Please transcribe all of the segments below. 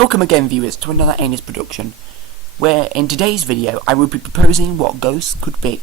Welcome again, viewers, to another Anus production, where in today's video I will be proposing what ghosts could be.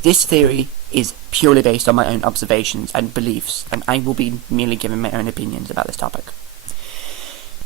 This theory is purely based on my own observations and beliefs, and I will be merely giving my own opinions about this topic.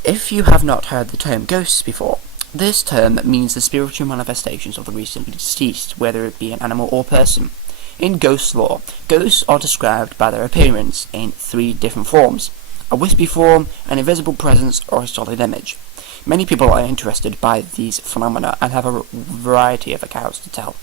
If you have not heard the term ghosts before, this term means the spiritual manifestations of the recently deceased, whether it be an animal or person. In ghost lore, ghosts are described by their appearance in three different forms: a wispy form, an invisible presence, or a solid image. Many people are interested by these phenomena and have a variety of accounts to tell.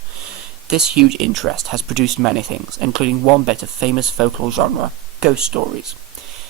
This huge interest has produced many things, including one bit of famous folklore genre, ghost stories.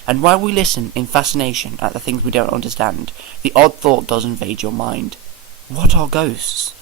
And while we listen in fascination at the things we don't understand, the odd thought does invade your mind. What are ghosts?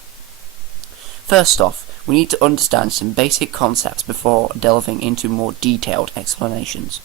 First off, we need to understand some basic concepts before delving into more detailed explanations.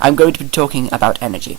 I'm going to be talking about energy.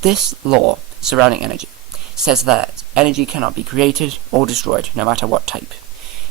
This law surrounding energy says that energy cannot be created or destroyed, no matter what type.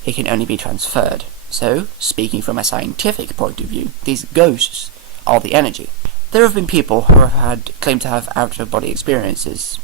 It can only be transferred. So, speaking from a scientific point of view, these ghosts are the energy. There have been people who have claimed to have out-of-body experiences.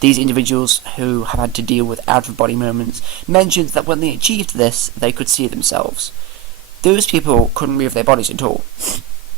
These individuals who have had to deal with out-of-body moments mentioned that when they achieved this, they could see themselves. Those people couldn't leave their bodies at all.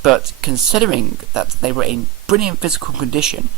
But considering that they were in brilliant physical condition,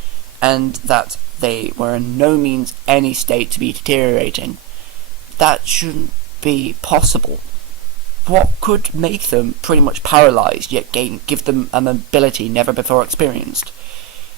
and that they were in no means any state to be deteriorating, that shouldn't be possible. What could make them pretty much paralyzed, yet give them a mobility never before experienced?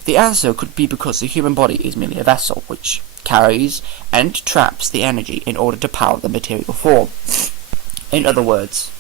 The answer could be because the human body is merely a vessel, which carries and traps the energy in order to power the material form. In other words,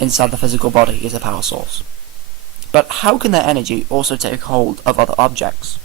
inside the physical body is a power source. But how can that energy also take hold of other objects?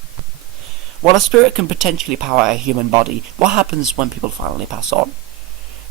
While a spirit can potentially power a human body, what happens when people finally pass on?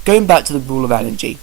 Going back to the rule of energy,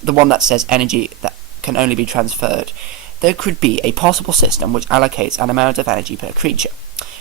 the one that says energy that can only be transferred, there could be a possible system which allocates an amount of energy per creature.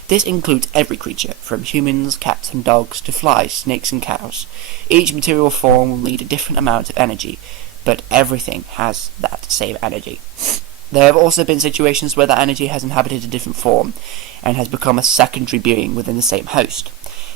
This includes every creature, from humans, cats and dogs, to flies, snakes and cows. Each material form will need a different amount of energy, but everything has that same energy. There have also been situations where that energy has inhabited a different form, and has become a secondary being within the same host.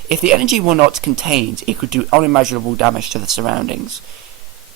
If the energy were not contained, it could do unimaginable damage to the surroundings.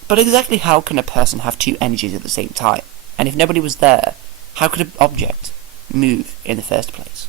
But exactly how can a person have two energies at the same time? And if nobody was there, how could an object move in the first place?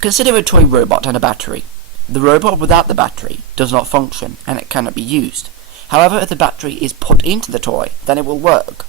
Consider a toy robot and a battery. The robot without the battery does not function, and it cannot be used. However, if the battery is put into the toy, then it will work.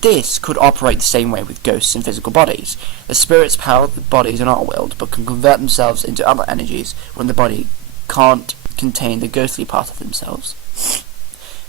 This could operate the same way with ghosts and physical bodies. The spirits power the bodies in our world, but can convert themselves into other energies when the body can't contain the ghostly part of themselves.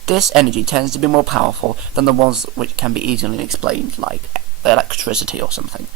This energy tends to be more powerful than the ones which can be easily explained, like electricity or something.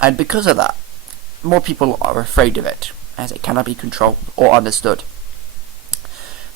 And because of that, more people are afraid of it, as it cannot be controlled or understood.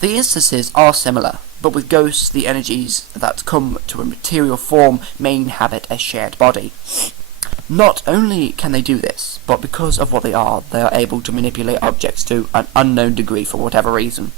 The instances are similar, but with ghosts, the energies that come to a material form may inhabit a shared body. Not only can they do this, but because of what they are able to manipulate objects to an unknown degree for whatever reason.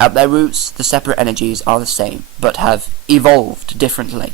At their roots, the separate energies are the same, but have evolved differently,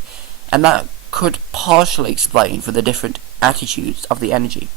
and that could partially explain for the different attitudes of the energy.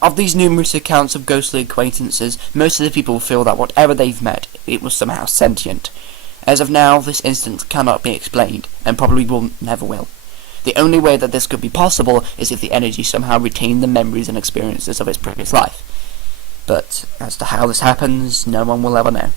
Of these numerous accounts of ghostly acquaintances, most of the people feel that whatever they've met, it was somehow sentient. As of now, this instance cannot be explained, and probably never will. The only way that this could be possible is if the energy somehow retained the memories and experiences of its previous life. But as to how this happens, no one will ever know.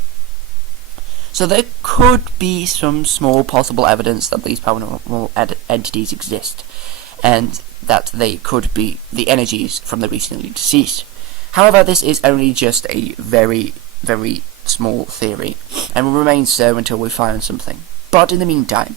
So there could be some small possible evidence that these paranormal entities exist, and that they could be the energies from the recently deceased. However, this is only just a very, very small theory, and will remain so until we find something. But in the meantime,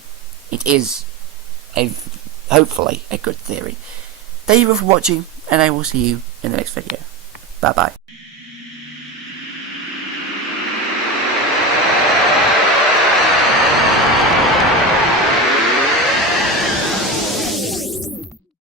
it is hopefully a good theory. Thank you for watching, and I will see you in the next video. Bye bye.